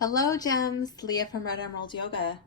Hello gems, Leah from Red Emerald Yoga.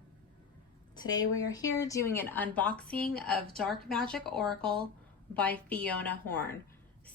Today we are here doing an unboxing of Dark Magick Oracle by Fiona Horne.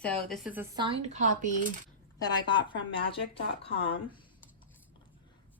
So this is a signed copy that I got from magic.com.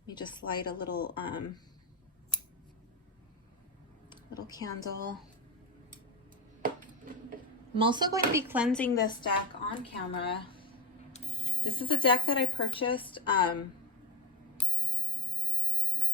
Let me just light a little candle. I'm also going to be cleansing this deck on camera. This is a deck that I purchased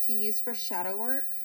to use for shadow work.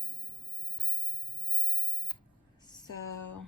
So I'm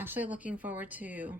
actually looking forward to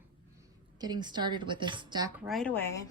getting started with this deck right away.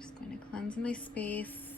Just going to cleanse my space.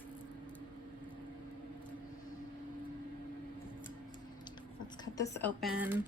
Let's cut this open.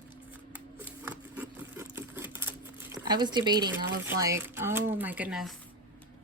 I was debating, I was like, oh my goodness,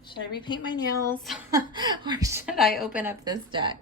should I repaint my nails or should I open up this deck?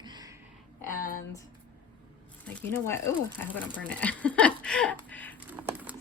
And like, you know what? Oh, I hope I don't burn it.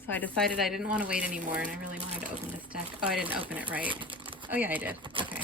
So I decided I didn't want to wait anymore and I really wanted to open this deck. Oh, I didn't open it right. Oh yeah, I did. Okay.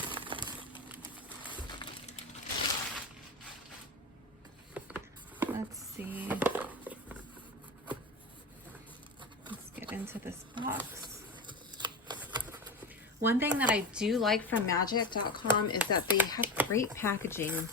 Let's see. Let's get into this box. One thing that I do like from magic.com is that they have great packaging.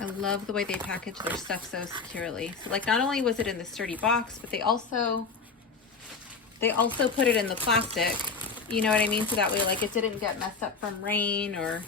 I love the way they package their stuff so securely. So like, not only was it in the sturdy box, but they also put it in the plastic, you know what I mean? So that way, like, it didn't get messed up from rain or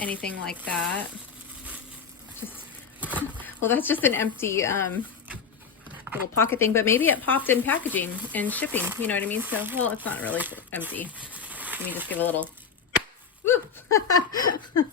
anything like that. Just, well, that's just an empty little pocket thing, but maybe it popped in packaging and shipping, you know what I mean? So, well, it's not really empty. Let me just give a little woo. I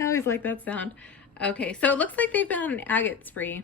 always like that sound. Okay, so it looks like they've been on an agate spree.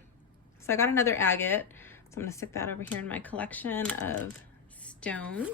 So I got another agate, so I'm going to stick that over here in my collection of stones.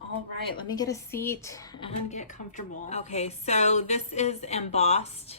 All right, let me get a seat and get comfortable. Okay, so this is embossed.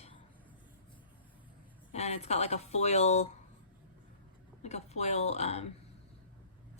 And it's got like a foil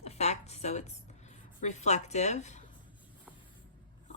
effect, so it's reflective.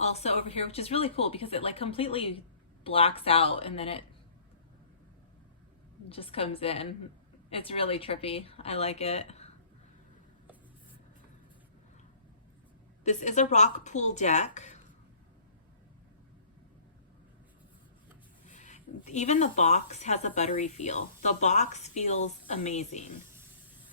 Also over here, which is really cool because it like completely blacks out and then it just comes in. It's really trippy. I like it. This is a rock pool deck. Even the box has a buttery feel. The box feels amazing.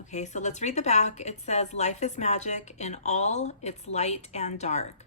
Okay, so let's read the back. It says, life is magic in all its light and dark.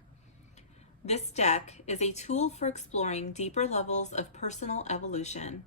This deck is a tool for exploring deeper levels of personal evolution.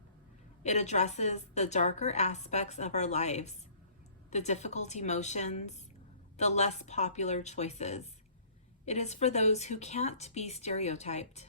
It addresses the darker aspects of our lives, the difficult emotions, the less popular choices. It is for those who can't be stereotyped.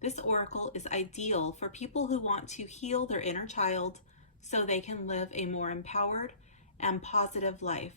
This oracle is ideal for people who want to heal their inner child so they can live a more empowered and positive life.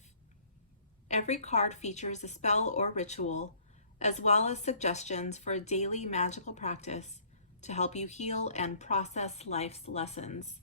Every card features a spell or ritual, as well as suggestions for a daily magical practice to help you heal and process life's lessons.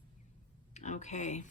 Okay.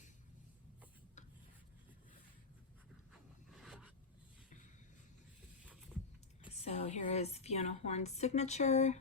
So here is Fiona Horne's signature.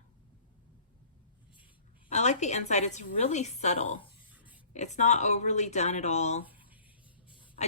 I like the inside. It's really subtle. It's not overly done at all. I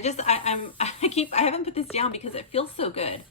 haven't put this down because it feels so good.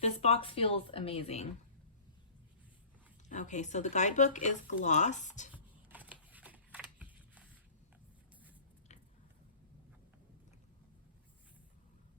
This box feels amazing. Okay, so the guidebook is glossed.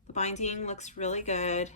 The binding looks really good.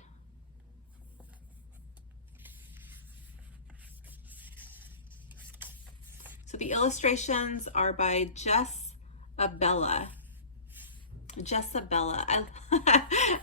So the illustrations are by Jessabella.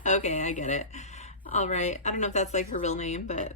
Okay, I get it. All right. I don't know if that's like her real name, but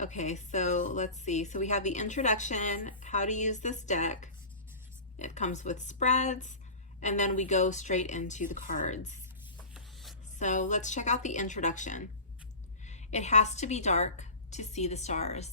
okay. So let's see. So we have the introduction, how to use this deck. It comes with spreads, and then we go straight into the cards. So let's check out the introduction. It has to be dark. to see the stars.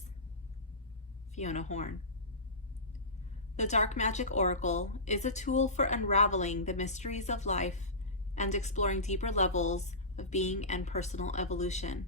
Fiona Horne. The Dark Magick Oracle is a tool for unraveling the mysteries of life and exploring deeper levels of being and personal evolution.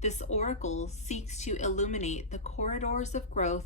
This oracle seeks to illuminate the corridors of growth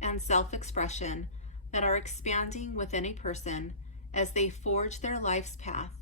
and self-expression that are expanding within a person as they forge their life's path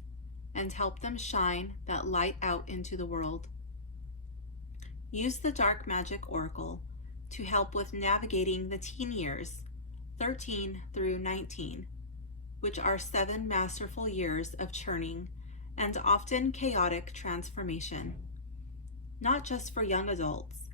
and help them shine that light out into the world. Use the Dark Magick Oracle to help with navigating the teen years, 13 through 19, which are 7 masterful years of churning and often chaotic transformation. Not just for young adults,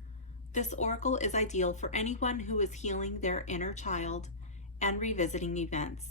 this oracle is ideal for anyone who is healing their inner child and revisiting events,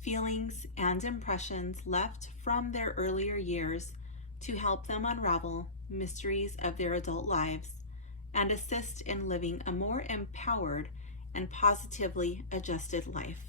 feelings, and impressions left from their earlier years to help them unravel mysteries of their adult lives and assist in living a more empowered and positively adjusted life.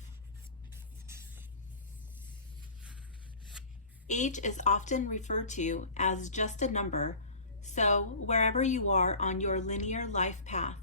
Age is often referred to as just a number, so wherever you are on your linear life path,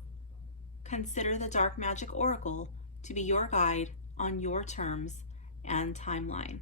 consider the Dark Magick Oracle to be your guide on your terms and timeline.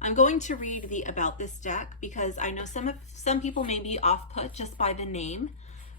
I'm going to read the about this deck because I know some people may be off-put just by the name.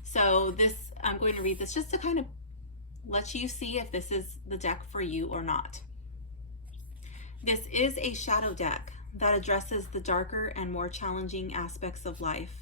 So I'm going to read this just to kind of let you see if this is the deck for you or not. This is a shadow deck that addresses the darker and more challenging aspects of life,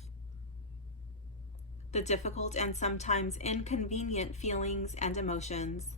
the difficult and sometimes inconvenient feelings and emotions,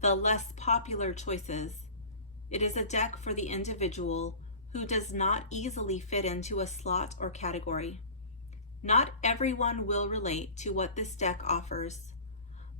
the less popular choices. It is a deck for the individual who does not easily fit into a slot or category. Not everyone will relate to what this deck offers,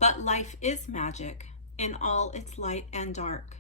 but life is magic in all its light and dark.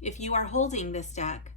If you are holding this deck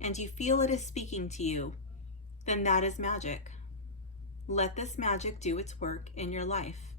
and you feel it is speaking to you, then that is magic. Let this magic do its work in your life.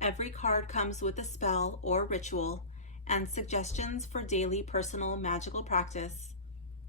Every card comes with a spell or ritual and suggestions for daily personal magical practice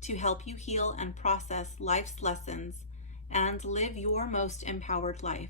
to help you heal and process life's lessons and live your most empowered life.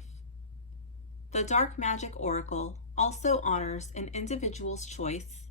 The Dark Magick Oracle also honors an individual's choice,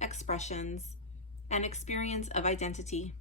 expressions, and experience of identity,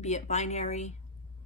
be it binary,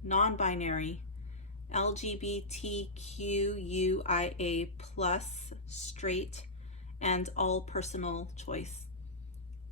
non-binary, LGBTQIA+, straight, and all personal choice.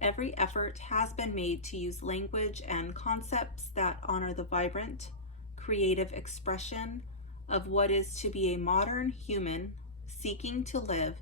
Every effort has been made to use language and concepts that honor the vibrant, creative expression of what is to be a modern human seeking to live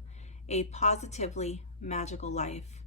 a positively magical life.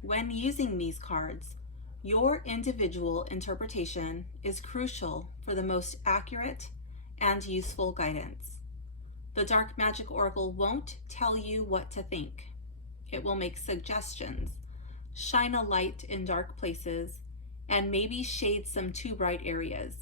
When using these cards, your individual interpretation is crucial for the most accurate and useful guidance. The Dark Magick Oracle won't tell you what to think. It will make suggestions, shine a light in dark places, and maybe shade some too bright areas.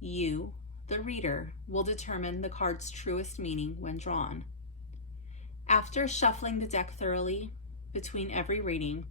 You, the reader, will determine the card's truest meaning when drawn. After shuffling the deck thoroughly between every reading,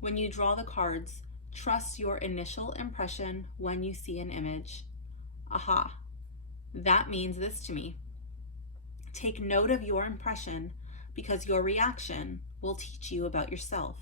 when you draw the cards, trust your initial impression when you see an image. Aha, that means this to me. Take note of your impression because your reaction will teach you about yourself.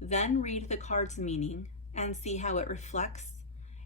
Then read the card's meaning and see how it reflects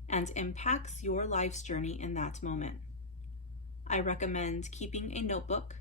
and impacts your life's journey in that moment. I recommend keeping a notebook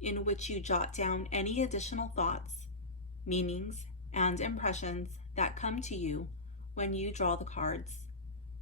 in which you jot down any additional thoughts, meanings, and impressions that come to you when you draw the cards,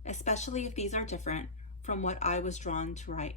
especially if these are different from what I was drawn to write.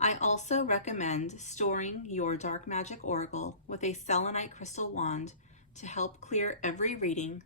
I also recommend storing your Dark Magick Oracle with a selenite crystal wand to help clear every reading,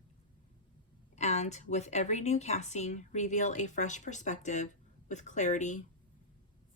and with every new casting, reveal a fresh perspective with clarity,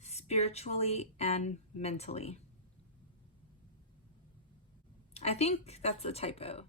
spiritually and mentally. I think that's a typo.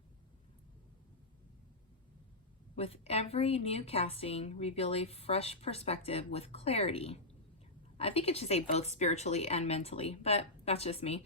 With every new casting, reveal a fresh perspective with clarity. I think it should say both spiritually and mentally, but that's just me.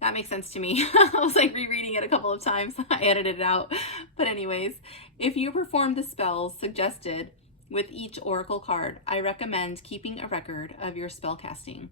That makes sense to me. I was like rereading it a couple of times. I edited it out. But anyways, if you perform the spells suggested with each oracle card, I recommend keeping a record of your spell casting.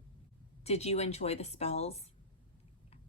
Did you enjoy the spells?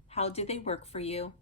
How did they work for you?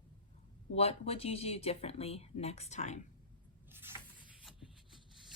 What would you do differently next time?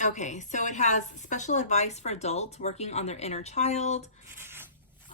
Okay, so it has special advice for adults working on their inner child.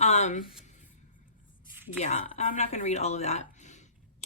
Yeah, I'm not going to read all of that,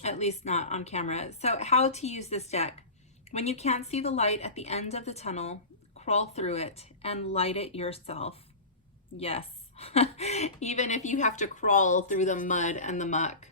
at least not on camera. So how to use this deck. When you can't see the light at the end of the tunnel, crawl through it and light it yourself. Yes, even if you have to crawl through the mud and the muck.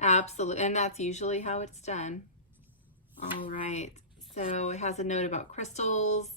Absolutely, and that's usually how it's done. All right, so it has a note about crystals.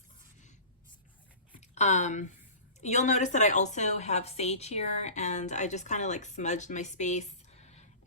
You'll notice that I also have sage here, and I just kind of like smudged my space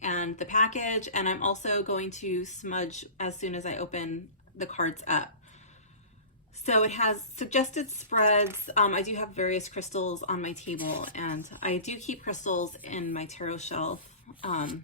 and the package, and I'm also going to smudge as soon as I open the cards up. So it has suggested spreads. I do have various crystals on my table, and I do keep crystals in my tarot shelf. And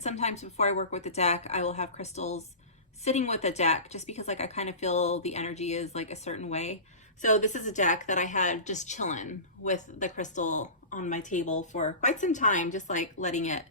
sometimes before I work with the deck, I will have crystals sitting with the deck just because like I kind of feel the energy is like a certain way. So this is a deck that I had just chilling with the crystal on my table for quite some time, just like letting it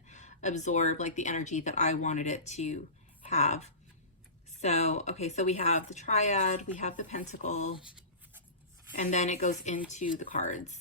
absorb like the energy that I wanted it to have. So, okay, so we have the triad, we have the pentacle, and then it goes into the cards.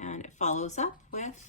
And it follows up with,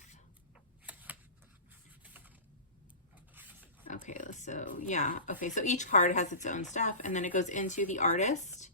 okay, so yeah, okay, so each card has its own stuff, and then it goes into the artist,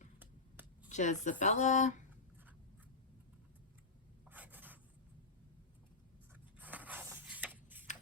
Jezebella.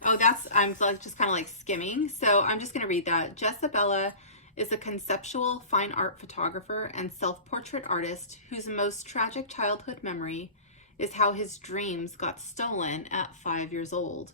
Oh, I'm like just kind of like skimming. So I'm just going to read that. Jezebella is a conceptual fine art photographer and self-portrait artist whose most tragic childhood memory is how his dreams got stolen at 5 years old.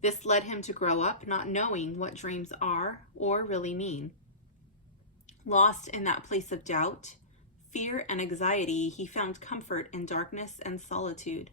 This led him to grow up not knowing what dreams are or really mean. Lost in that place of doubt, fear, and anxiety, he found comfort in darkness and solitude.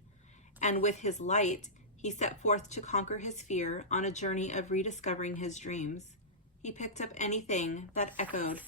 And with his light, he set forth to conquer his fear on a journey of rediscovering his dreams. He picked up anything that echoed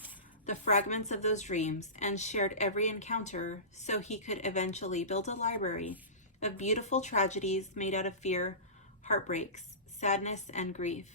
the fragments of those dreams and shared every encounter so he could eventually build a library of beautiful tragedies made out of fear, heartbreaks, sadness, and grief.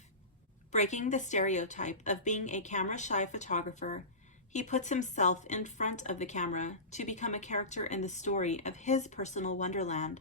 Breaking the stereotype of being a camera-shy photographer, he puts himself in front of the camera to become a character in the story of his personal wonderland.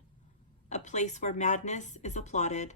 A place where madness is applauded,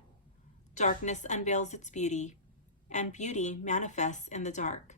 darkness unveils its beauty, and beauty manifests in the dark.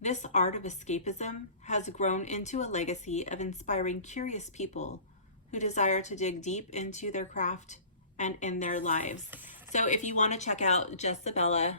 This art of escapism has grown into a legacy of inspiring curious people who desire to dig deep into their craft and in their lives. So if you want to check out Jezebella,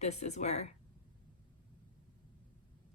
this is where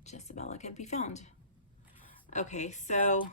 Jezebella can be found. Okay, so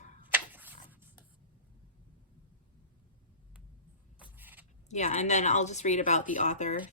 yeah, and then I'll just read about the author.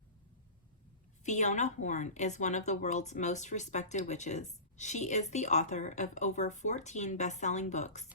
Fiona Horne is one of the world's most respected witches. She is the author of over 14 best-selling books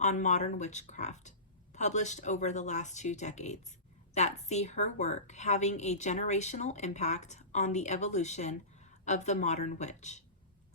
on modern witchcraft, published over the last 2 decades, that see her work having a generational impact on the evolution of the modern witch.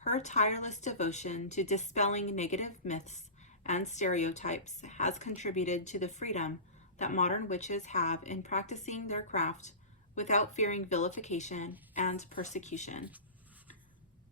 Her tireless devotion to dispelling negative myths and stereotypes has contributed to the freedom that modern witches have in practicing their craft without fearing vilification and persecution.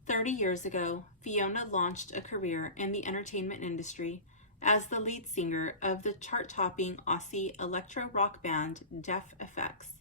30 years ago, Fiona launched a career in the entertainment industry as the lead singer of the chart-topping Aussie electro-rock band Def FX.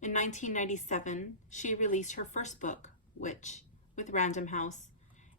In 1997, she released her first book, Witch, with Random House,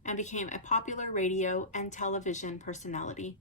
and became a popular radio and television personality,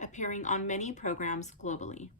appearing on many programs globally.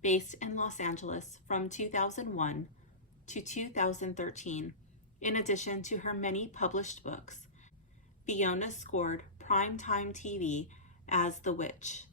Based in Los Angeles from 2001 to 2013, in addition to her many published books, Fiona scored primetime TV as the Witch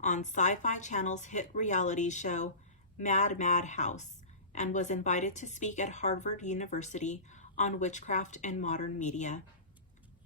on Sci-Fi Channel's hit reality show Mad House, and was invited to speak at Harvard University on witchcraft and modern media.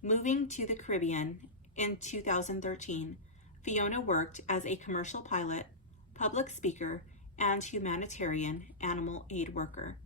Moving to the Caribbean in 2013, Fiona worked as a commercial pilot, public speaker, and humanitarian animal aid worker.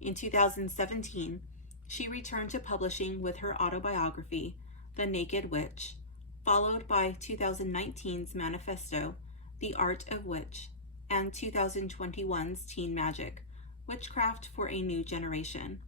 In 2017, she returned to publishing with her autobiography, The Naked Witch, followed by 2019's manifesto, The Art of Witch, and 2021's Teen Magic, Witchcraft for a New Generation.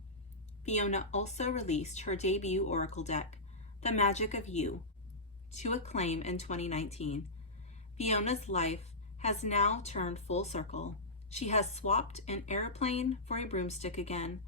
Fiona also released her debut Oracle deck, The Magic of You, to acclaim in 2019. Fiona's life has now turned full circle. She has swapped an airplane for a broomstick again,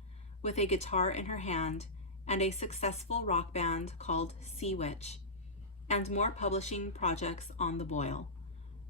with a guitar in her hand and a successful rock band called Sea Witch, and more publishing projects on the boil.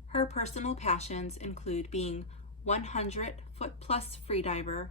Her personal passions include being 100-foot-plus freediver,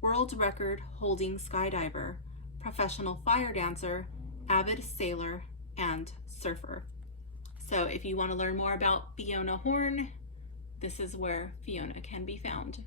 world record holding skydiver, professional fire dancer, avid sailor, and surfer. So if you want to learn more about Fiona Horne, this is where Fiona can be found.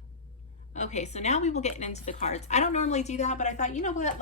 Okay, so now we will get into the cards. I don't normally do that, but I thought, you know what,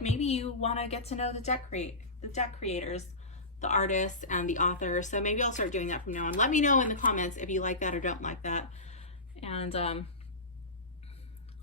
maybe you want to get to know the deck creators, the artists, and the authors. So maybe I'll start doing that from now on. Let me know in the comments if you like that or don't like that, and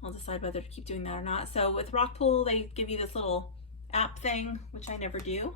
I'll decide whether to keep doing that or not. So with Rockpool, they give you this little app thing, which I never do.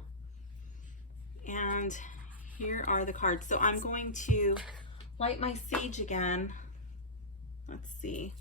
And here are the cards. So I'm going to light my sage again. Let's see.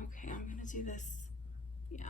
Okay, I'm gonna do this. Yeah.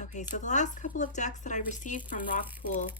Okay, so the last couple of decks that I received from Rockpool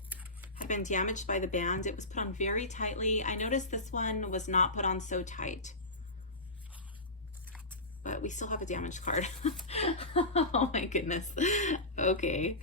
have been damaged by the band. It was put on very tightly. I noticed this one was not put on so tight, but we still have a damaged card. Oh my goodness. Okay,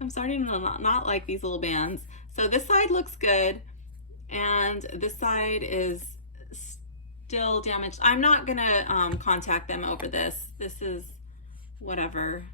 I'm starting to not like these little bands. So this side looks good, and this side is still damaged. I'm not gonna contact them over this. This is whatever.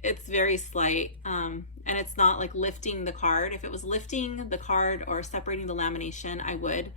It's very slight, and it's not like lifting the card. If it was lifting the card or separating the lamination, I would.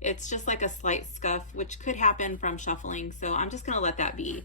It's just like a slight scuff, which could happen from shuffling, so I'm just gonna let that be.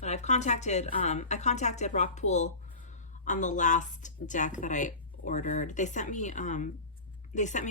But I contacted Rockpool on the last deck that I ordered. They sent me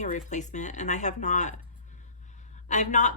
a replacement, and I have not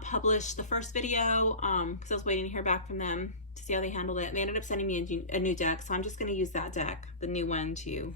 published the first video because I was waiting to hear back from them to see how they handled it. They ended up sending me a new deck, so I'm just going to use that deck, the new one, to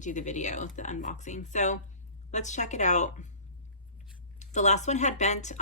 do the video, the unboxing. So let's check it out. The last one had bent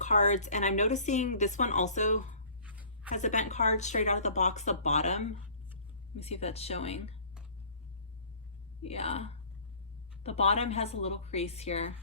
cards, and I'm noticing this one also has a bent card straight out of the box, the bottom. Let me see if that's showing. Yeah, the bottom has a little crease here.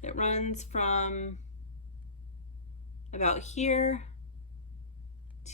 It runs from about here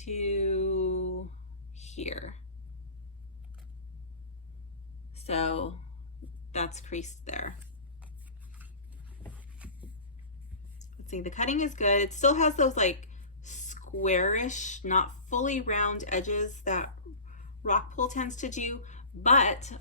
to here. So that's creased there. Let's see, the cutting is good. It still has those like squarish, not fully round edges that Rockpool tends to do. But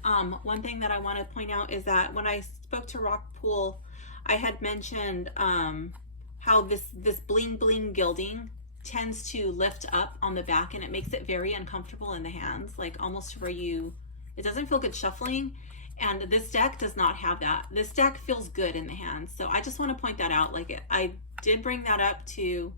one thing that I want to point out is that when I spoke to Rockpool, I had mentioned how this bling bling gilding tends to lift up on the back, and it makes it very uncomfortable in the hands, like almost where it doesn't feel good shuffling. And this deck does not have that. This deck feels good in the hands. So I just want to point that out. Like I did bring that up to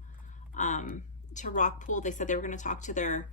Rockpool. They said they were going to talk to their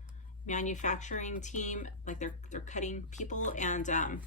manufacturing team, like their cutting people, and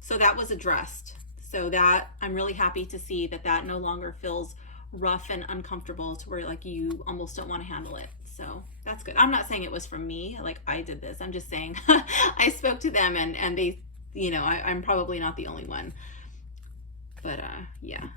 so that was addressed. So that I'm really happy to see that no longer feels rough and uncomfortable to where like you almost don't want to handle it. So that's good. I'm not saying it was from me, like I did this. I'm just saying I spoke to them, and they, you know, I'm probably not the only one, but yeah.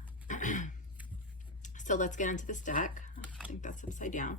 So let's get into this deck. I think that's upside down.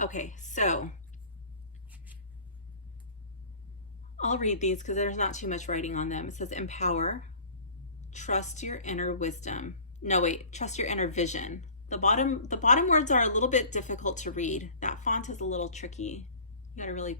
Okay, so I'll read these because there's not too much writing on them. It says empower, trust your inner wisdom. No, wait, trust your inner vision. The bottom words are a little bit difficult to read. That font is a little tricky. You gotta really,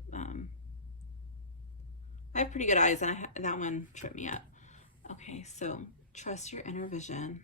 I have pretty good eyes, and that one tripped me up. Okay, so trust your inner vision.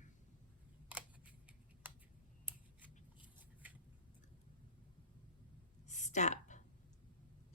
Step.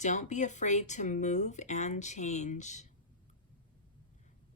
Don't be afraid to move and change.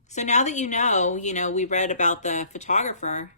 So now that you know, we read about the photographer,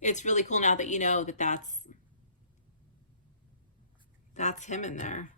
it's really cool now that you know that that's him in there.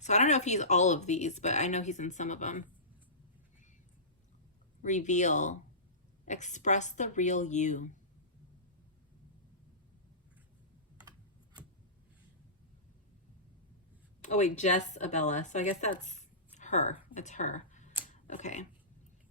So I don't know if he's all of these, but I know he's in some of them. Reveal. Express the real you. Oh wait, Jess Abella. So I guess that's her. It's her. Okay.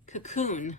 Cocoon.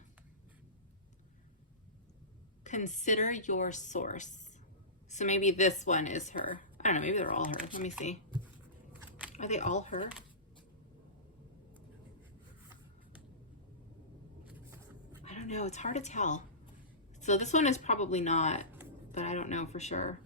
Consider your source. So maybe this one is her. I don't know. Maybe they're all her. Let me see. Are they all her? I don't know. It's hard to tell. So this one is probably not, but I don't know for sure.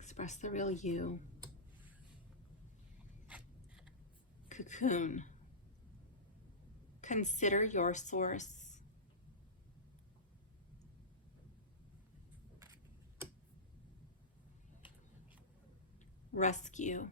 Express the real you. Cocoon. Consider your source. Rescue.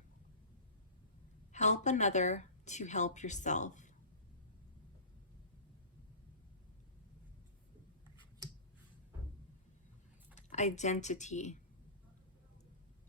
Help another to help yourself. Identity.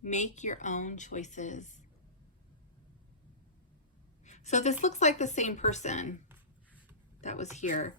Make your own choices. So this looks like the same person that was here.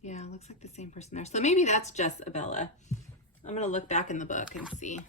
Yeah, looks like the same person there. So maybe that's Jess Abella. I'm going to look back in the book and see.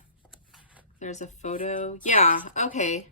There's a photo. Yeah, okay.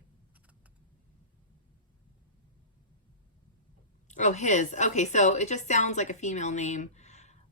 Oh, his. Okay, so it just sounds like a female name,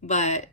but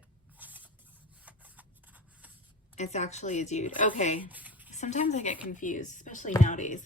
it's actually a dude. Okay. Sometimes I get confused, especially nowadays.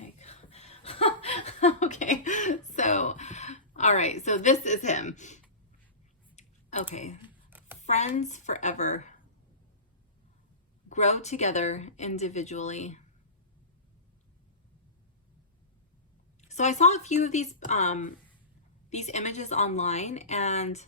Like, okay, so, all right, so this is him. Okay. Friends forever. Grow together individually. So I saw a few of these images online, and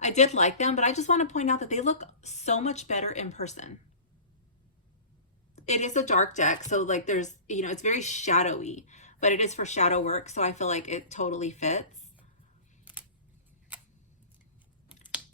I did like them, but I just want to point out that they look so much better in person. It is a dark deck, so like there's, it's very shadowy, but it is for shadow work, so I feel like it totally fits.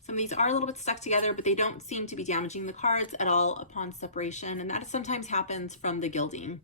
Some of these are a little bit stuck together, but they don't seem to be damaging the cards at all upon separation, and that sometimes happens from the gilding.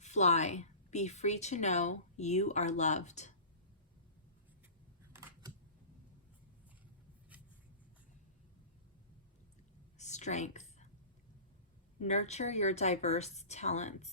Fly. Be free to know you are loved. Strength. Nurture your diverse talents.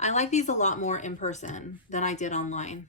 I like these a lot more in person than I did online.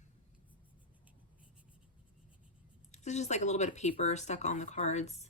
This is just like a little bit of paper stuck on the cards.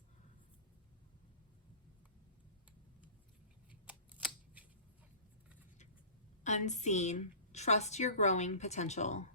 Unseen. Trust your growing potential.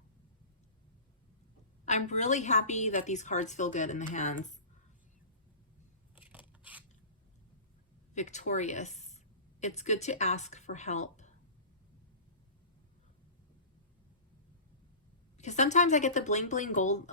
I'm really happy that these cards feel good in the hands. Victorious. It's good to ask for help. Because sometimes I get the bling bling gold,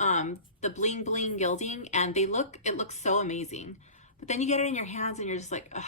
the bling bling gilding, and it looks so amazing. But then you get it in your hands and you're just like, ugh,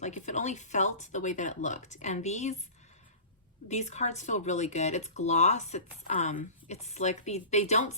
like if it only felt the way that it looked. And these cards feel really good. It's gloss. It's slick. They don't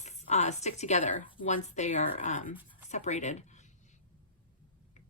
stick together once they are separated.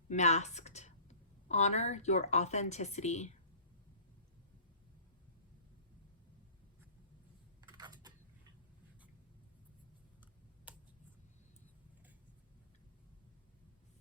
Masked. Honor your authenticity.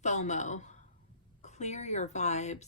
FOMO. Clear your vibes.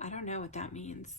I don't know what that means.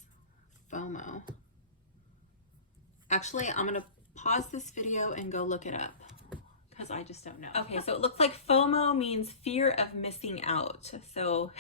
FOMO. Actually, I'm going to pause this video and go look it up because I just don't know. Okay, so it looks like FOMO means fear of missing out. So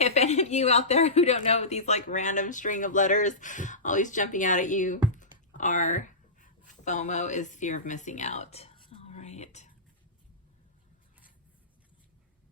if any of you out there who don't know these like random string of letters always jumping out at you are, FOMO is fear of missing out. All right.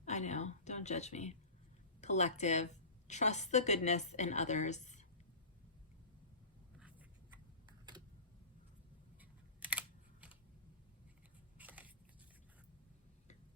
I know, don't judge me. collective. Trust the goodness in others.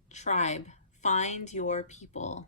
Tribe, find your people.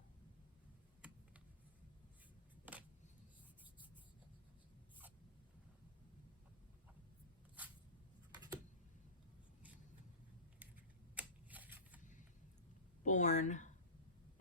Born,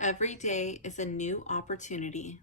every day is a new opportunity.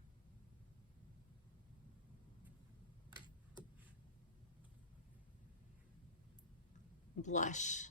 Blush,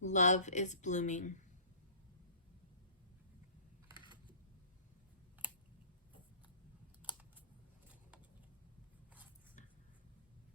love is blooming.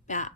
Bats,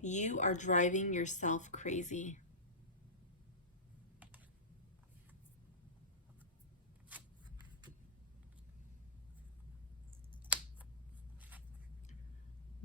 you are driving yourself crazy.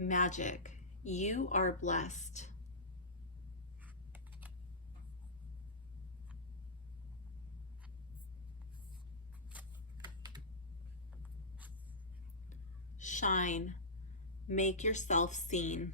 Magic, you are blessed. Shine, make yourself seen.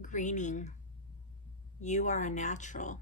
Greening, you are a natural.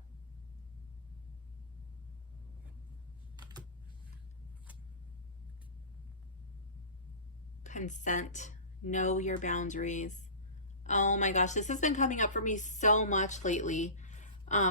Consent, know your boundaries. Oh my gosh, this has been coming up for me so much lately,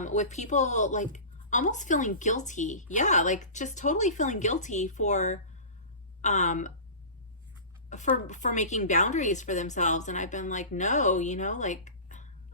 with people like almost feeling guilty. Yeah, like just totally feeling guilty for making boundaries for themselves. And I've been like, no, you know, like,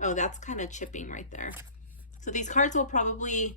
oh, that's kind of chipping right there. So these cards will probably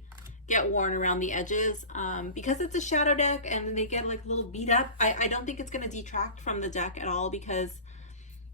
get worn around the edges, because it's a shadow deck and they get like a little beat up. I don't think it's going to detract from the deck at all, because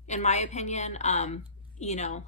in my opinion, you know,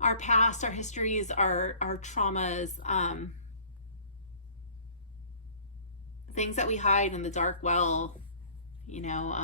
our past, our histories, our traumas, things that we hide in the dark well, you know,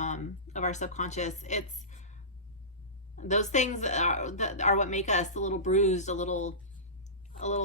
of our subconscious, it's those things that are what make us a little bruised, a little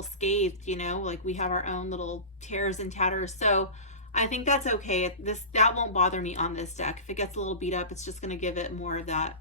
scathed, you know, like we have our own little tears and tatters. So I think that's okay. That won't bother me on this deck. If it gets a little beat up, it's just going to give it more of that,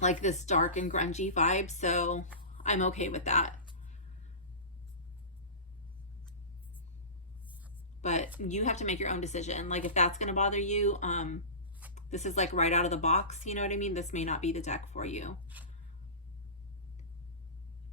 like this dark and grungy vibe. So I'm okay with that. But you have to make your own decision. Like if that's going to bother you, this is like right out of the box, you know what I mean? This may not be the deck for you.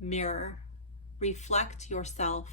Mirror, reflect yourself.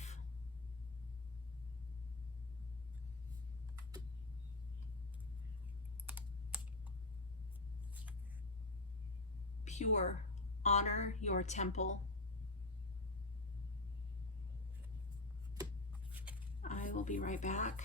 Pure, honor your temple. I will be right back.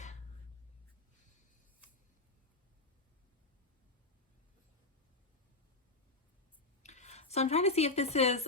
So I'm trying to see if this is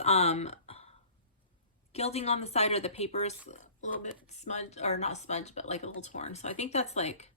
gilding on the side or the paper's a little bit smudged, or not smudged, but like a little torn. So I think that's like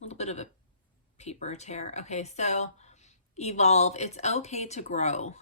a little bit of a paper tear. Okay, so evolve. It's okay to grow.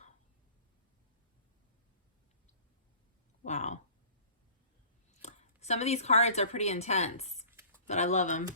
Wow. Some of these cards are pretty intense, but I love them.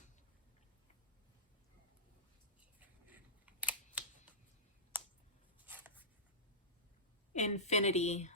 Infinity.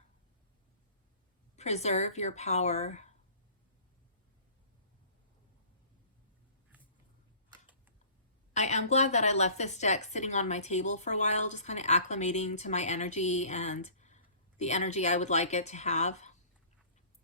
Preserve your power. I am glad that I left this deck sitting on my table for a while, just kind of acclimating to my energy and the energy I would like it to have.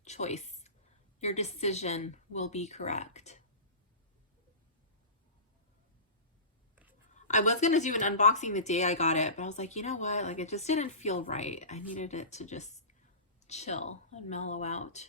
Choice. Your decision will be correct. I was going to do an unboxing the day I got it, but I was like, you know what? Like, it just didn't feel right. I needed it to just chill and mellow out.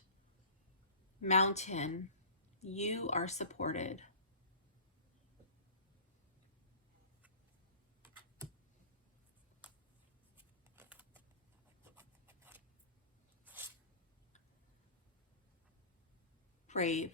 Mountain, you are supported. Brave,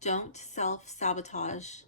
don't self-sabotage.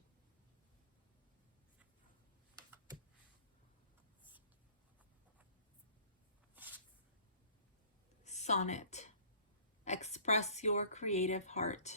sonnet. Express your creative heart.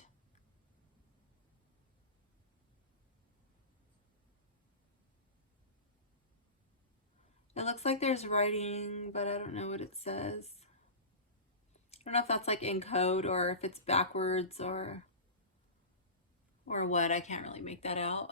It looks like there's writing, but I don't know what it says. I don't know if that's like in code or if it's backwards or what. I can't really make that out.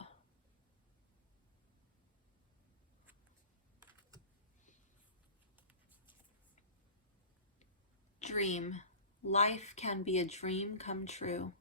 Dream. Life can be a dream come true.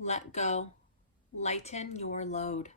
Let go. Lighten your load.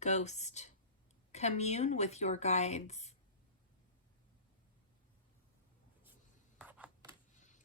Ghost. Commune with your guides.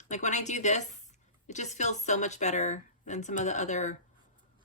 Like when I do this, it just feels so much better than some of the other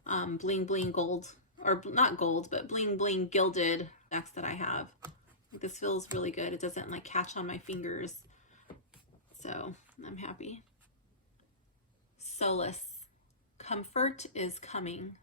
bling bling gold, or not gold, but bling bling gilded decks that I have. Like this feels really good. It doesn't like catch on my fingers. So I'm happy. Solace. Comfort is coming.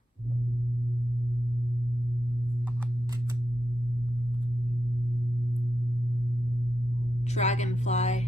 Dragonfly.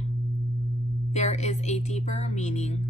There is a deeper meaning.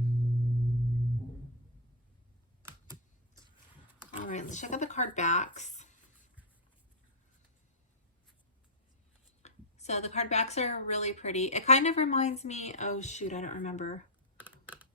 All right, let's check out the card backs. So the card backs are really pretty. It kind of reminds me, oh shoot, I don't remember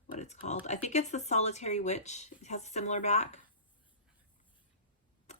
what it's called. I think it's the Solitary Witch. It has a similar back.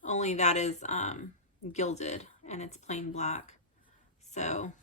Only that is gilded and it's plain black. So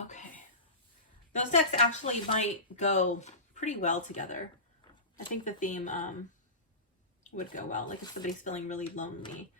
okay, those decks actually might go pretty well together. I think the theme would go well. Like if somebody's feeling really lonely,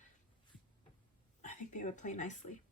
I think they would play nicely.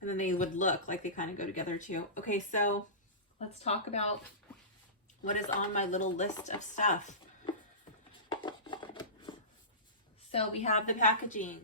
And then they would look like they kind of go together too. Okay, so let's talk about what is on my little list of stuff. So we have the packaging.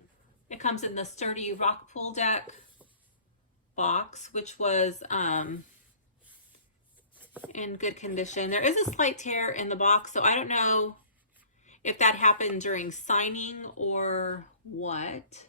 It comes in the sturdy rock pool deck box, which was in good condition. There is a slight tear in the box, so I don't know if that happened during signing or what,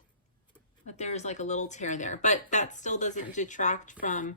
but there's like a little tear there, but that still doesn't detract from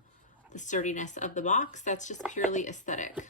the sturdiness of the box. That's just purely aesthetic.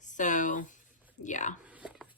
So yeah,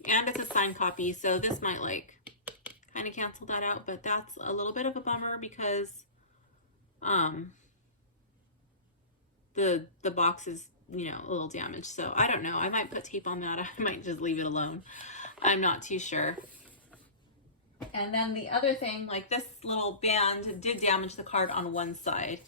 and it's a signed copy, so this might like kind of cancel that out, but that's a little bit of a bummer because the box is, you know, a little damaged. So I don't know. I might put tape on that. I might just leave it alone. I'm not too sure. And then the other thing, like this little band did damage the card on one side.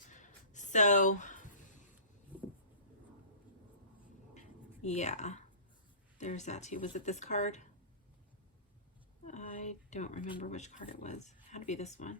So yeah, there's that too. Was it this card? I don't remember which card it was. It had to be this one.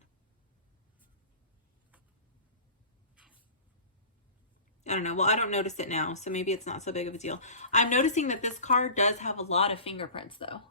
I don't know. Well, I don't notice it now, so maybe it's not so big of a deal. I'm noticing that this card does have a lot of fingerprints though.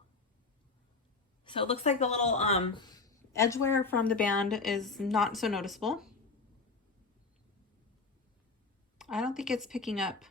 So it looks like the little edge wear from the band is not so noticeable. I don't think it's picking up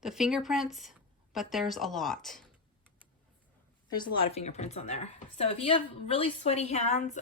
the fingerprints, but there's a lot. There's a lot of fingerprints on there. So if you have really sweaty hands,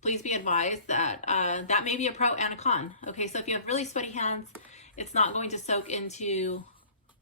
please be advised that that may be a pro and a con. Okay, so if you have really sweaty hands, it's not going to soak into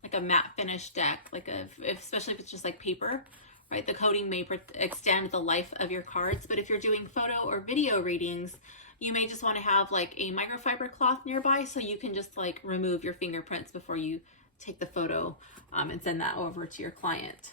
like a matte finish deck, like especially if it's just like paper, right? The coating may extend the life of your cards, but if you're doing photo or video readings, you may just want to have like a microfiber cloth nearby so you can just like remove your fingerprints before you take the photo and send that over to your client.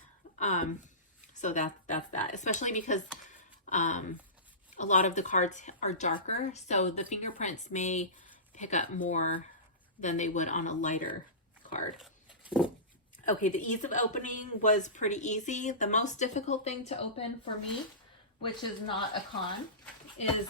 So that's that, especially because a lot of the cards are darker, so the fingerprints may pick up more than they would on a lighter card. Okay, the ease of opening was pretty easy. The most difficult thing to open for me, which is not a con, is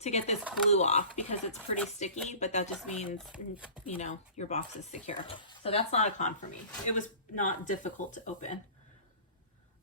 to get this glue off because it's pretty sticky, but that just means, you know, your box is secure. So that's not a con for me. It was not difficult to open.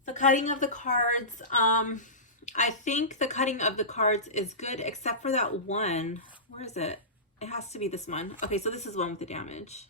The cutting of the cards, I think the cutting of the cards is good, except for that one. Where is it? It has to be this one. Okay, so this is one with the damage.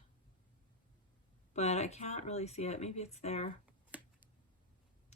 But I can't really see it. Maybe it's there.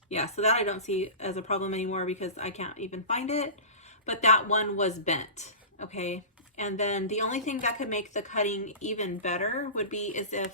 Yeah, so that I don't see as a problem anymore because I can't even find it. But that one was bent, okay? And then the only thing that could make the cutting even better would be as if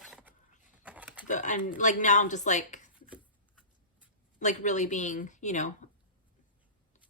and like now I'm just like really being, you know,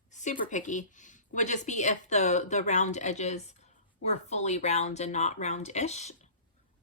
super picky, would just be if the round edges were fully round and not round-ish,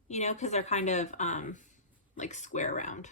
you know, because they're kind of like square round.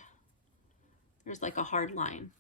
There's like a hard line.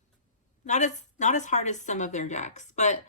Not as hard as some of their decks, but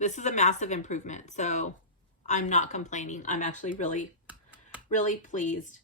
this is a massive improvement. So I'm not complaining. I'm actually really, really pleased.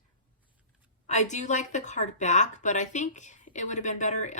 I do like the card back, but I think it would have been better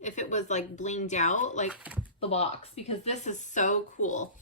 if it was like blinged out like the box, because this is so cool.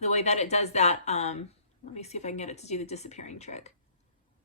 The way that it does that, let me see if I can get it to do the disappearing trick.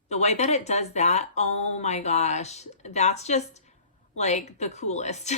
The way that it does that, oh my gosh, that's just like the coolest.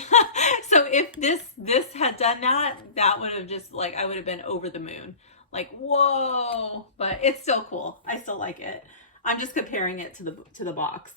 So if this had done that, that would have just like, I would have been over the moon. Like, whoa, but it's still cool. I still like it. I'm just comparing it to the box.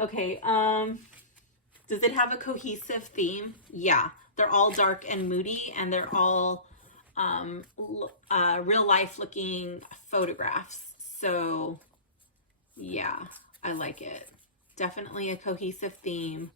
Okay, does it have a cohesive theme? Yeah, they're all dark and moody, and they're all real life looking photographs. So yeah, I like it. Definitely a cohesive theme.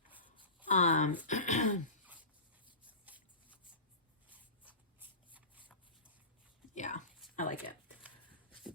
Yeah, I like it.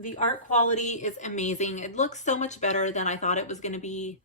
The art quality is amazing. It looks so much better than I thought it was going to be,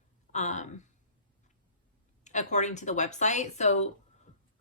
according to the website. So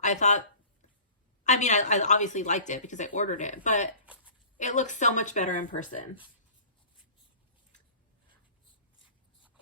I thought, I mean, I obviously liked it because I ordered it, but it looks so much better in person.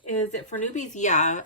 Is it for newbies? Yeah,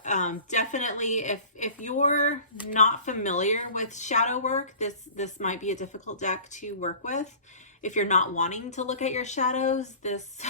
definitely. If you're not familiar with shadow work, this might be a difficult deck to work with. If you're not wanting to look at your shadows, this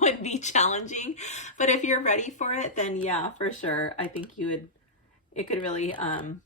would be challenging. But if you're ready for it, then yeah, for sure. I think it could really, I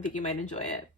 think you might enjoy it.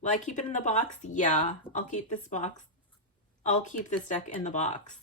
Will I keep it in the box? Yeah, I'll keep this box. I'll keep this deck in the box.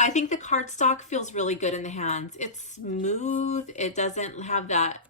I think the cardstock feels really good in the hands. It's smooth. It doesn't have that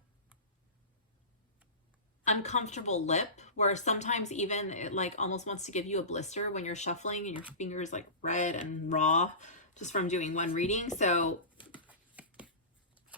uncomfortable lip where sometimes even it like almost wants to give you a blister when you're shuffling and your fingers like red and raw just from doing one reading. So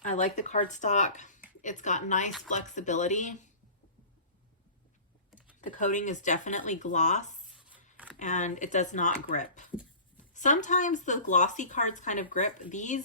I like the cardstock. It's got nice flexibility. The coating is definitely gloss and it does not grip. Sometimes the glossy cards kind of grip. These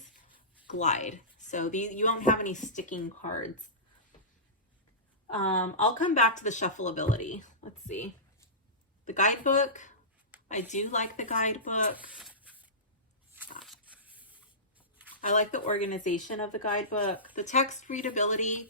glide. So these, you won't have any sticking cards. I'll come back to the shuffleability. Let's see. The guidebook. I do like the guidebook. I like the organization of the guidebook. The text readability.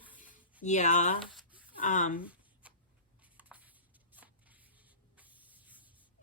Yeah.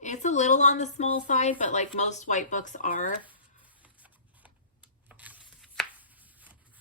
It's a little on the small side, but like most white books are.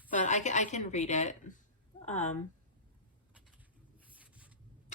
But I can read it.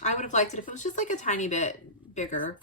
I would have liked it if it was just like a tiny bit bigger,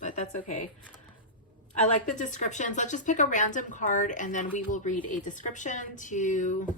but that's okay. I like the descriptions. Let's just pick a random card and then we will read a description to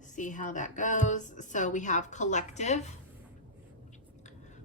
see how that goes. So we have collective.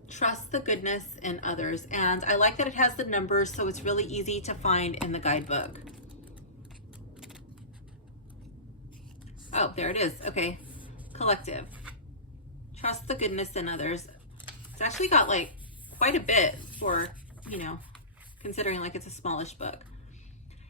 Trust the goodness in others. And I like that it has the numbers, so it's really easy to find in the guidebook. Oh, there it is. Okay. Collective. Trust the goodness in others. It's actually got like quite a bit for, you know, considering like it's a smallish book.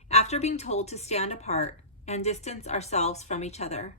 After being told to stand apart and distance ourselves from each other,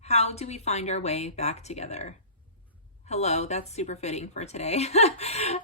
how do we find our way back together? Hello, that's super fitting for today.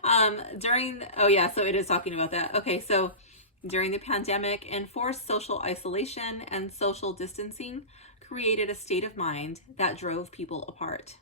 Oh yeah, so it is talking about that. Okay, so during the pandemic, enforced social isolation and social distancing created a state of mind that drove people apart.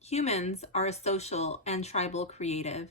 Humans are a social and tribal creative.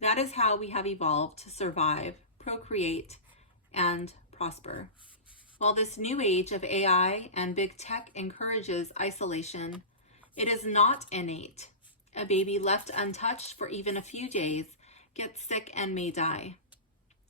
That is how we have evolved to survive, procreate, and prosper. While this new age of AI and big tech encourages isolation, it is not innate. A baby left untouched for even a few days gets sick and may die.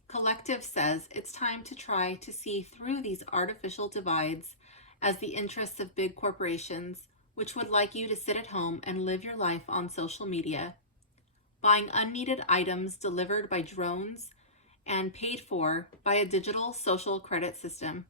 Collective says it's time to try to see through these artificial divides as the interests of big corporations, which would like you to sit at home and live your life on social media, buying unneeded items delivered by drones and paid for by a digital social credit system.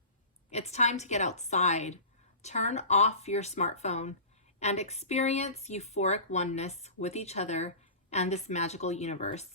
It's time to get outside, turn off your smartphone, and experience euphoric oneness with each other and this magical universe.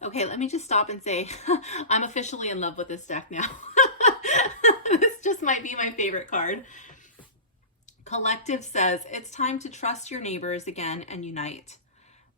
Okay, let me just stop and say, I'm officially in love with this deck now. This just might be my favorite card. Collective says it's time to trust your neighbors again and unite.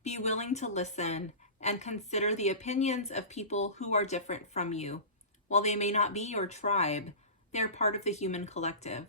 Be willing to listen and consider the opinions of people who are different from you. While they may not be your tribe, they're part of the human collective.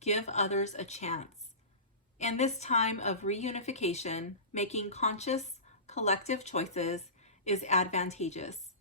Give others a chance. In this time of reunification, making conscious collective choices is advantageous.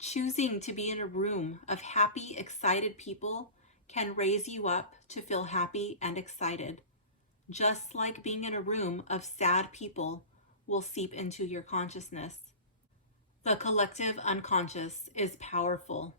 Choosing to be in a room of happy, excited people can raise you up to feel happy and excited. Just like being in a room of sad people will seep into your consciousness. The collective unconscious is powerful.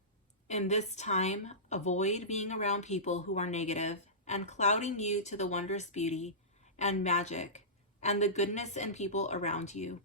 In this time, avoid being around people who are negative and clouding you to the wondrous beauty and magic and the goodness in people around you.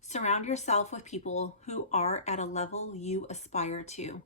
Surround yourself with people who are at a level you aspire to.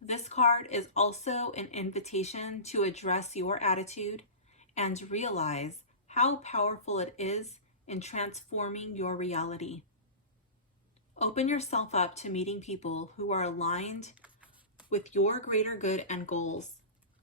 This card is also an invitation to address your attitude and realize how powerful it is in transforming your reality. Open yourself up to meeting people who are aligned with your greater good and goals.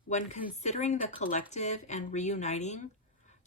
When considering the collective and reuniting,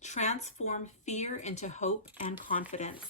transform fear into hope and confidence.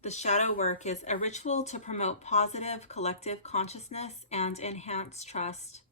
The shadow work is a ritual to promote positive collective consciousness and enhance trust.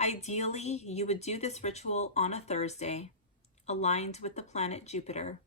Ideally, you would do this ritual on a Thursday, aligned with the planet Jupiter,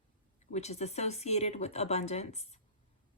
which is associated with abundance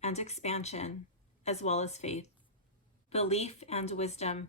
and expansion, as well as faith, belief, and wisdom.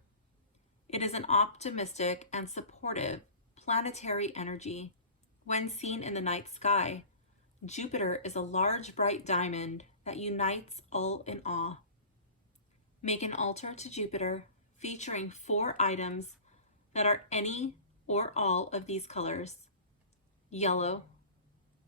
It is an optimistic and supportive planetary energy. When seen in the night sky, Jupiter is a large, bright diamond that unites all in awe. Make an altar to Jupiter featuring 4 items that are any or all of these colors: yellow,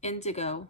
indigo,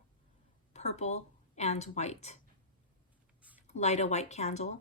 purple, and white. Light a white candle.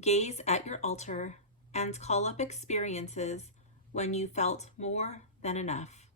Gaze at your altar and call up experiences when you felt more than enough.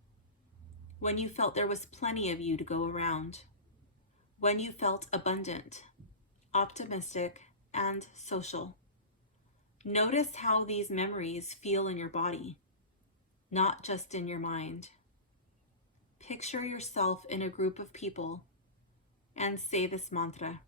When you felt there was plenty of you to go around. When you felt abundant, optimistic, and social. Notice how these memories feel in your body, not just in your mind. Picture yourself in a group of people and say this mantra: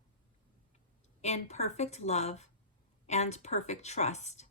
in perfect love and perfect trust,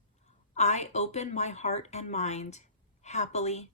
I open my heart and mind happily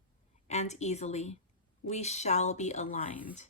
and easily. We shall be aligned.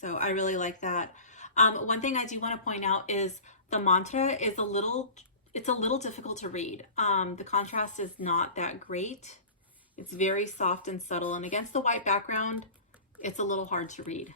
So I really like that. One thing I do want to point out is the mantra is a little difficult to read. The contrast is not that great. It's very soft and subtle, and against the white background, it's a little hard to read.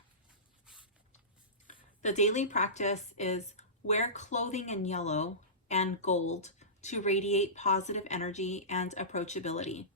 The daily practice is wear clothing in yellow and gold to radiate positive energy and approachability.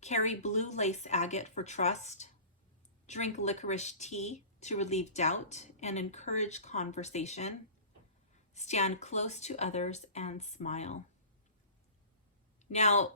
Carry blue lace agate for trust. Drink licorice tea to relieve doubt and encourage conversation. Stand close to others and smile. Now,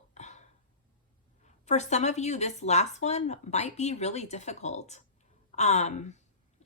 for some of you, this last one might be really difficult.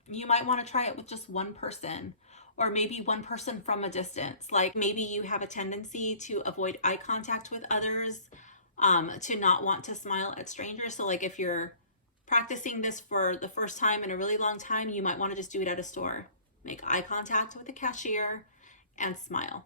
You might want to try it with just one person, or maybe one person from a distance. Like maybe you have a tendency to avoid eye contact with others, to not want to smile at strangers. So like if you're practicing this for the first time in a really long time, you might want to just do it at a store. Make eye contact with the cashier and smile.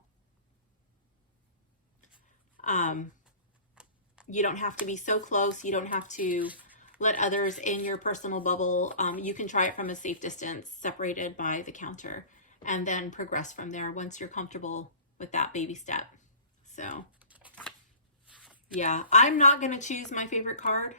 You don't have to be so close. You don't have to let others in your personal bubble. You can try it from a safe distance, separated by the counter, and then progress from there once you're comfortable with that baby step. So yeah, I'm not going to choose my favorite card.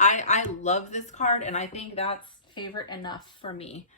I love this card, and I think that's favorite enough for me.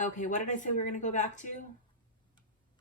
Okay, what did I say we were going to go back to?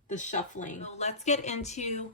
The shuffling. So let's get into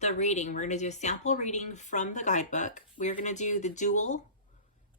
the reading. We're going to do a sample reading from the guidebook. We're going to do the dual.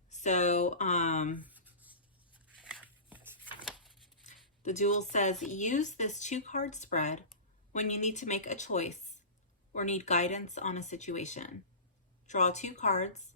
So the dual says, use this 2-card spread when you need to make a choice or need guidance on a situation. Draw 2 cards.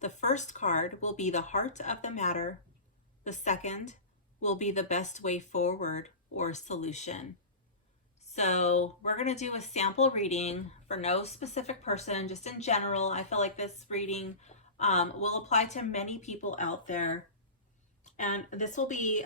The first card will be the heart of the matter. The second will be the best way forward or solution. So we're going to do a sample reading for no specific person, just in general. I feel like this reading will apply to many people out there. And this will be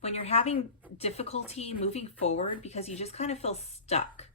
when you're having difficulty moving forward because you just kind of feel stuck.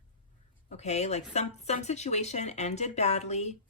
Okay, like some situation ended badly,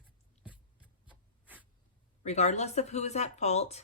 regardless of who is at fault,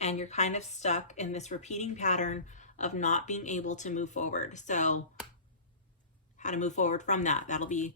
and you're kind of stuck in this repeating pattern of not being able to move forward. So how to move forward from that, that'll be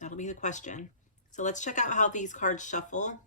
the question. So let's check out how these cards shuffle.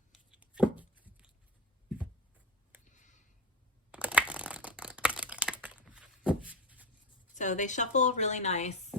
So they shuffle really nice.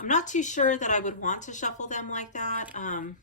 I'm not too sure that I would want to shuffle them like that. I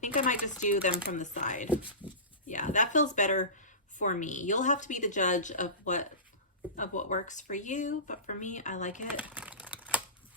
think I might just do them from the side. Yeah, that feels better for me. You'll have to be the judge of what works for you, but for me, I like it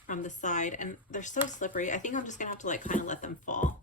from the side. And they're so slippery. I think I'm just gonna have to like kind of let them fall.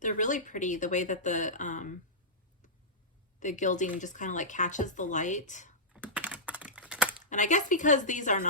They're really pretty, the way that the gilding just kind of like catches the light. And I guess because these don't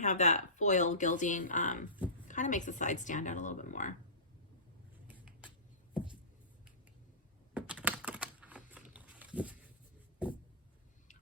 have that foil gilding, kind of makes the side stand out a little bit more.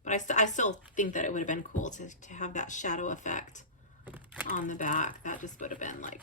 But I still think that it would have been cool to have that shadow effect on the back. That just would have been like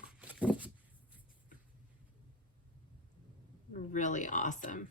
really awesome.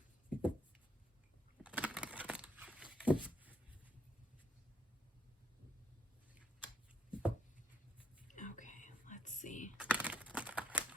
Okay, let's see.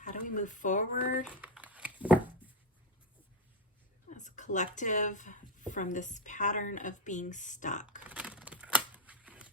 How do we move forward as a collective from this pattern of being stuck?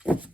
This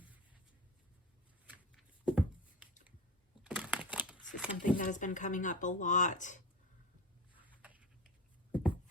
is something that has been coming up a lot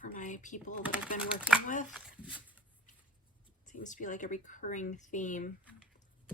for my people that I've been working with. It seems to be like a recurring theme.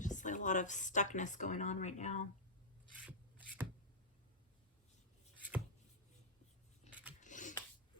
Just like a lot of stuckness going on right now.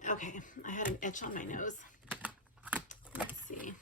Okay, I had an itch on my nose. Let's see.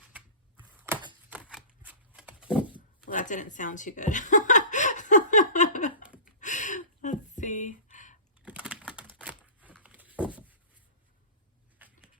Well, that didn't sound too good. Let's see.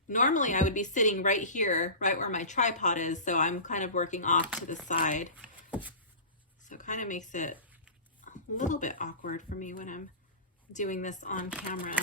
Normally I would be sitting right here, right where my tripod is, so I'm kind of working off to the side. So it kind of makes it a little bit awkward for me when I'm doing this on camera.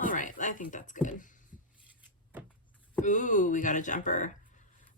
All right, I think that's good. Ooh, we got a jumper.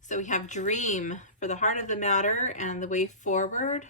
So we have dream for the heart of the matter, and the way forward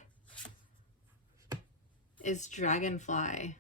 is dragonfly.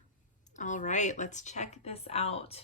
All right, let's check this out.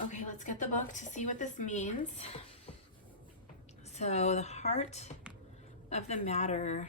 Okay, let's get the book to see what this means. So the heart of the matter.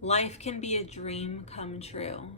Life can be a dream come true.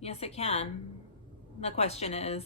Yes, it can. The question is,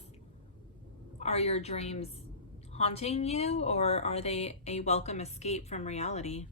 are your dreams haunting you, or are they a welcome escape from reality?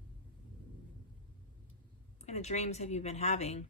What kind of dreams have you been having?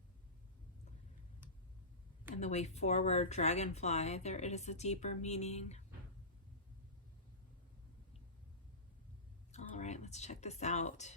And the way forward, dragonfly, there it is a deeper meaning. All right, let's check this out.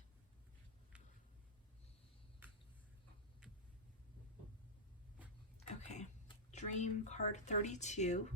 Dream card 32.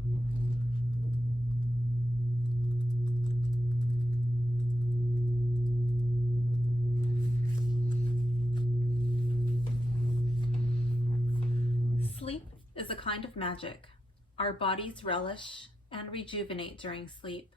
Sleep is a kind of magic. Our bodies relish and rejuvenate during sleep.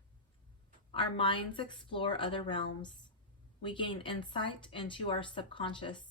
Our minds explore other realms. We gain insight into our subconscious,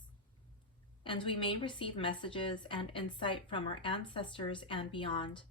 and we may receive messages and insight from our ancestors and beyond,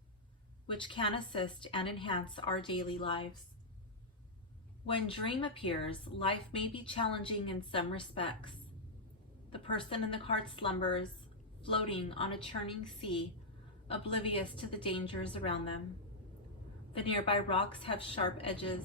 which can assist and enhance our daily lives. When dream appears, life may be challenging in some respects. The person in the card slumbers, floating on a churning sea, oblivious to the dangers around them. The nearby rocks have sharp edges,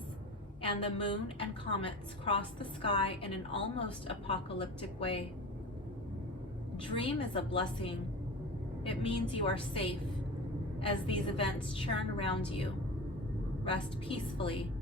and the moon and comets cross the sky in an almost apocalyptic way. Dream is a blessing. It means you are safe as these events churn around you. Rest peacefully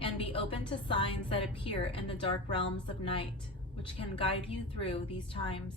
and be open to signs that appear in the dark realms of night, which can guide you through these times.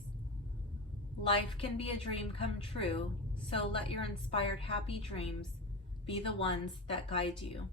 Life can be a dream come true, so let your inspired happy dreams be the ones that guide you.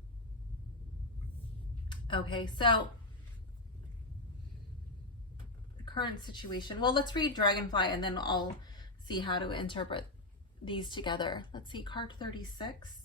Okay, so the current situation. Well, let's read Dragonfly and then I'll see how to interpret these together. Let's see, card 36.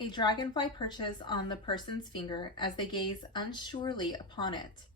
A dragonfly perches on the person's finger as they gaze unsurely upon it,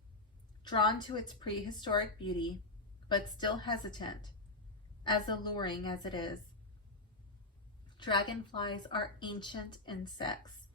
drawn to its prehistoric beauty, but still hesitant, as alluring as it is. Dragonflies are ancient insects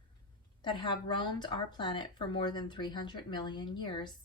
that have roamed our planet for more than 300 million years.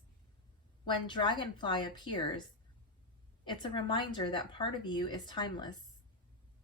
When dragonfly appears, it's a reminder that part of you is timeless,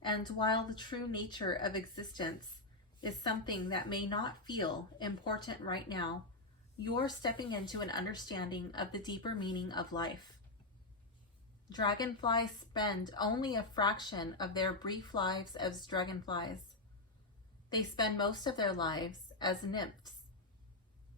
and while the true nature of existence is something that may not feel important right now, you're stepping into an understanding of the deeper meaning of life. Dragonflies spend only a fraction of their brief lives as dragonflies. They spend most of their lives as nymphs.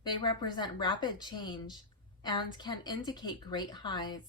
They represent rapid change and can indicate great highs.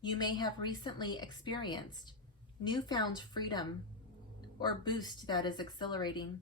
You may have recently experienced newfound freedom or boost that is exhilarating.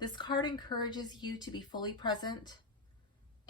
This card encourages you to be fully present,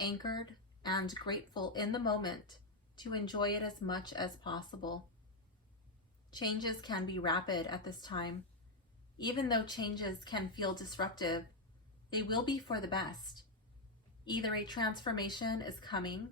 anchored, and grateful in the moment to enjoy it as much as possible. Changes can be rapid at this time. Even though changes can feel disruptive, they will be for the best. Either a transformation is coming,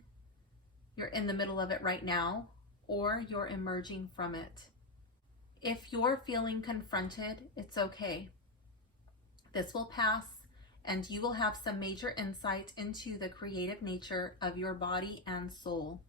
you're in the middle of it right now, or you're emerging from it. If you're feeling confronted, it's okay. This will pass, and you will have some major insight into the creative nature of your body and soul.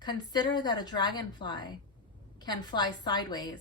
Consider that a dragonfly can fly sideways,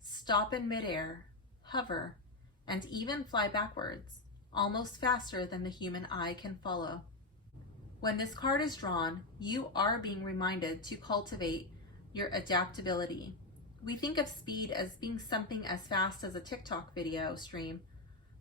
stop in midair, hover, and even fly backwards, almost faster than the human eye can follow. When this card is drawn, you are being reminded to cultivate your adaptability. We think of speed as being something as fast as a TikTok video stream,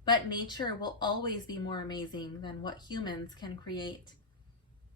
but nature will always be more amazing than what humans can create.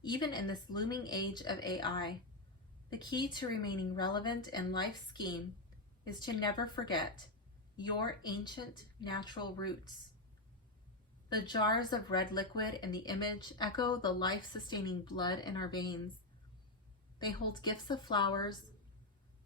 Even in this looming age of AI, the key to remaining relevant in life's scheme is to never forget your ancient natural roots. The jars of red liquid in the image echo the life-sustaining blood in our veins. They hold gifts of flowers,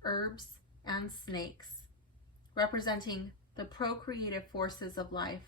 herbs, and snakes, representing the procreative forces of life.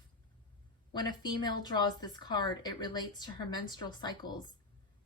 When a female draws this card, it relates to her menstrual cycles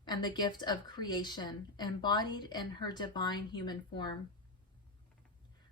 and the gift of creation embodied in her divine human form,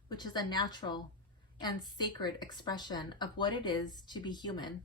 which is a natural and sacred expression of what it is to be human.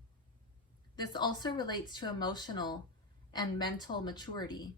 This also relates to emotional and mental maturity,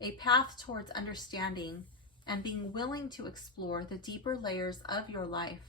a path towards understanding and being willing to explore the deeper layers of your life.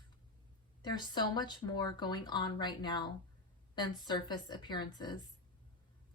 There's so much more going on right now than surface appearances.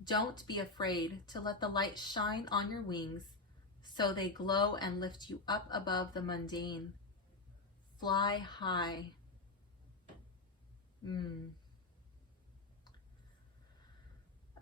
Don't be afraid to let the light shine on your wings so they glow and lift you up above the mundane. Fly high.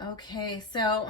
Okay, so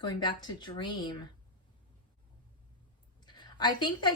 going back to dream. I think that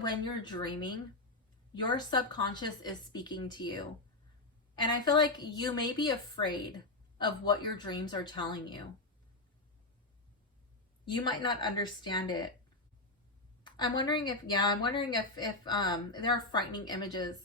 when you're dreaming, your subconscious is speaking to you. And I feel like you may be afraid of what your dreams are telling you. You might not understand it. I'm wondering if there are frightening images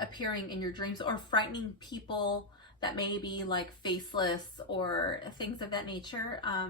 appearing in your dreams, or frightening people that may be like faceless or things of that nature. I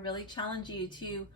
really challenge you to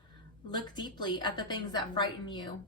look deeply at the things that frighten you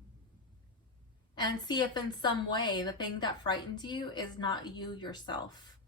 and see if in some way the thing that frightens you is not you yourself.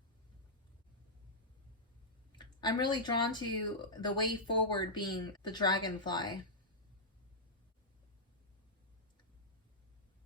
I'm really drawn to the way forward being the dragonfly.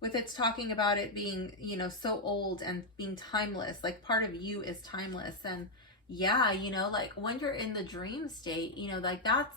With it's talking about it being, so old and being timeless, like part of you is timeless. And yeah, like when you're in the dream state, like that's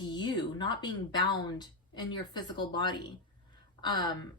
you not being bound in your physical body. And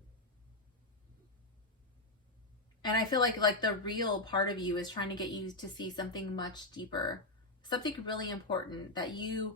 I feel like the real part of you is trying to get you to see something much deeper, something really important that you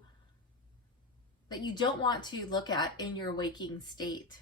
don't want to look at in your waking state.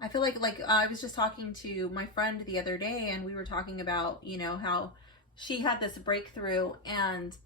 I feel like I was just talking to my friend the other day, and we were talking about, how she had this breakthrough, and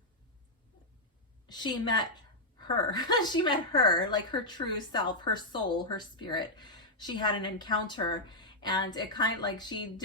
she met her. She met her, like her true self, her soul, her spirit. She had an encounter, and it kind of like she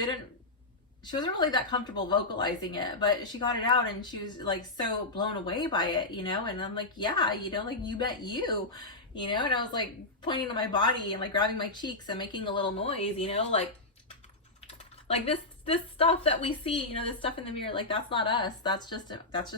wasn't really that comfortable vocalizing it, but she got it out, and she was like so blown away by it, and I'm like, yeah, like you met you, and I was like pointing to my body and like grabbing my cheeks and making a little noise, like this stuff that we see, this stuff in the mirror, like that's not us. That's just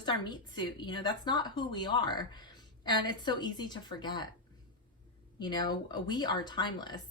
our meat suit, that's not who we are. And it's so easy to forget, we are timeless,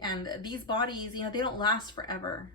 and these bodies, they don't last forever.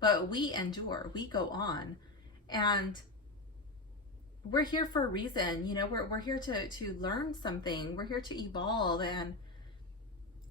But we endure, we go on, and we're here for a reason. We're here to learn something. We're here to evolve, and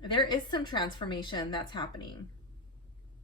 there is some transformation that's happening.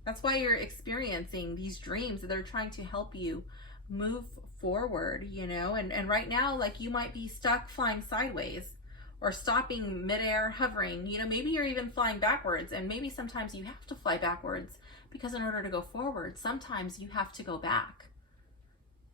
That's why you're experiencing these dreams. They're trying to help you move forward, and right now, like you might be stuck flying sideways or stopping midair, hovering, maybe you're even flying backwards, and maybe sometimes you have to fly backwards. Because in order to go forward, sometimes you have to go back,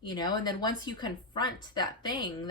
and then once you confront that thing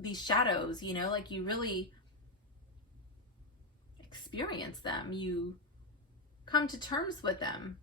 these shadows, like you really experience them, you come to terms with them.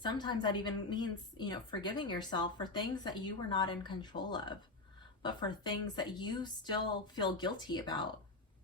Sometimes that even means, forgiving yourself for things that you were not in control of, but for things that you still feel guilty about,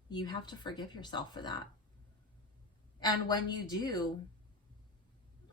you have to forgive yourself for that. And when you do,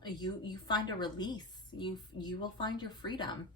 you find a release. You will find your freedom.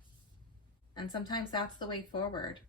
And sometimes that's the way forward.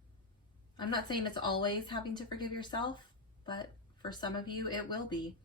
I'm not saying it's always having to forgive yourself, but for some of you it will be.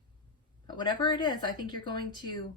But whatever it is, I think you're going to,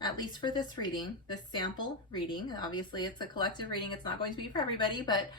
at least for this reading, this sample reading, obviously it's a collective reading, it's not going to be for everybody, but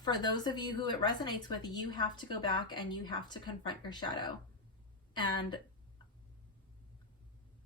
for those of you who it resonates with, you have to go back and you have to confront your shadow. And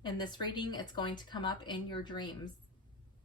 in this reading, it's going to come up in your dreams.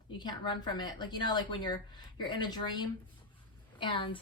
You can't run from it. Like, like when you're in a dream, and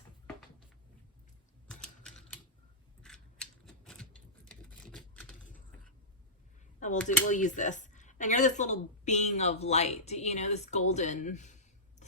we'll use this. And you're this little being of light, this golden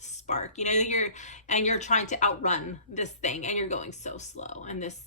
spark, you're trying to outrun this thing, and you're going so slow, and this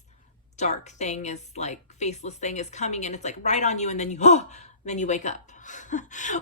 dark thing is like faceless thing is coming, and it's like right on you, and then you wake up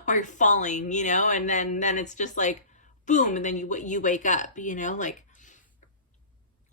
or you're falling, and then it's just like boom, and then you wake up, like,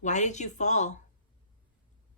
why did you fall?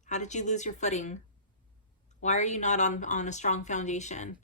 How did you lose your footing? Why are you not on a strong foundation?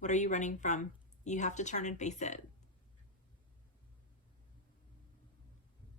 What are you running from? You have to turn and face it.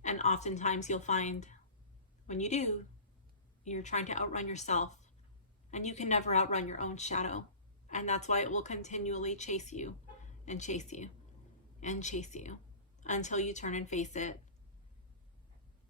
And oftentimes you'll find when you do, you're trying to outrun yourself, and you can never outrun your own shadow. And that's why it will continually chase you and chase you and chase you until you turn and face it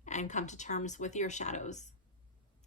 and come to terms with your shadows,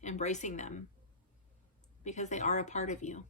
embracing them, because they are a part of you.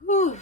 Whew.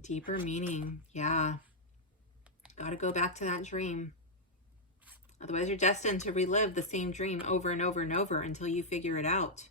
Deeper meaning. Yeah. Got to go back to that dream. Otherwise, you're destined to relive the same dream over and over and over until you figure it out.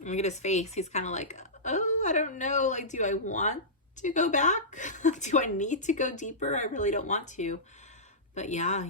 Look at his face. He's kind of like, oh, I don't know. Like, do I want to go back? Do I need to go deeper? I really don't want to. But yeah,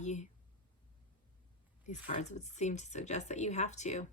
these cards would seem to suggest that you have to.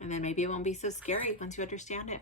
And then maybe it won't be so scary once you understand it.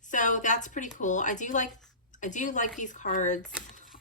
So that's pretty cool. I do like these cards.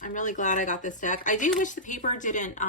I'm really glad I got this deck. I do wish the paper didn't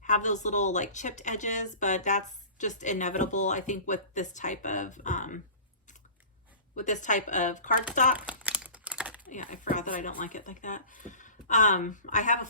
have those little like chipped edges, but that's just inevitable, I think, with this type of cardstock. Yeah, I forgot that I don't like it like that. I have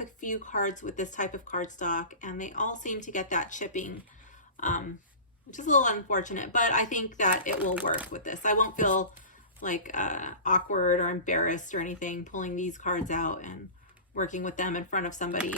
a few cards with this type of cardstock, and they all seem to get that chipping, which is a little unfortunate, but I think that it will work with this. I won't feel like awkward or embarrassed or anything pulling these cards out and working with them in front of somebody,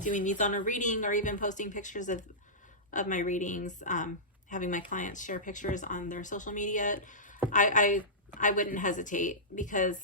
doing these on a reading, or even posting pictures of my readings, having my clients share pictures on their social media. I wouldn't hesitate, because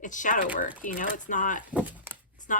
it's shadow work, you know. It's not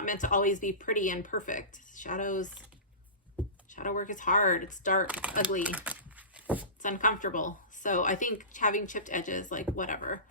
meant to always be pretty and perfect. Shadow work is hard. It's dark, ugly, it's uncomfortable. So I think having chipped edges, like, whatever,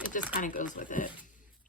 it just kind of goes with it.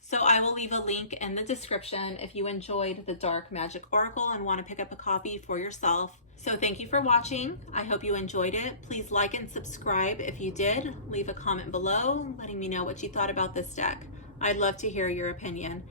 So I will leave a link in the description if you enjoyed the Dark Magick Oracle and want to pick up a copy for yourself. So thank you for watching. I hope you enjoyed it. Please like and subscribe if you did. Leave a comment below letting me know what you thought about this deck. I'd love to hear your opinion.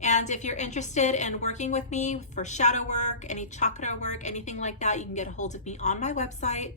And if you're interested in working with me for shadow work, any chakra work, anything like that, you can get a hold of me on my website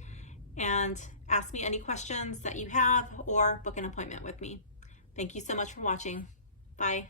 and ask me any questions that you have, or book an appointment with me. Thank you so much for watching. Bye.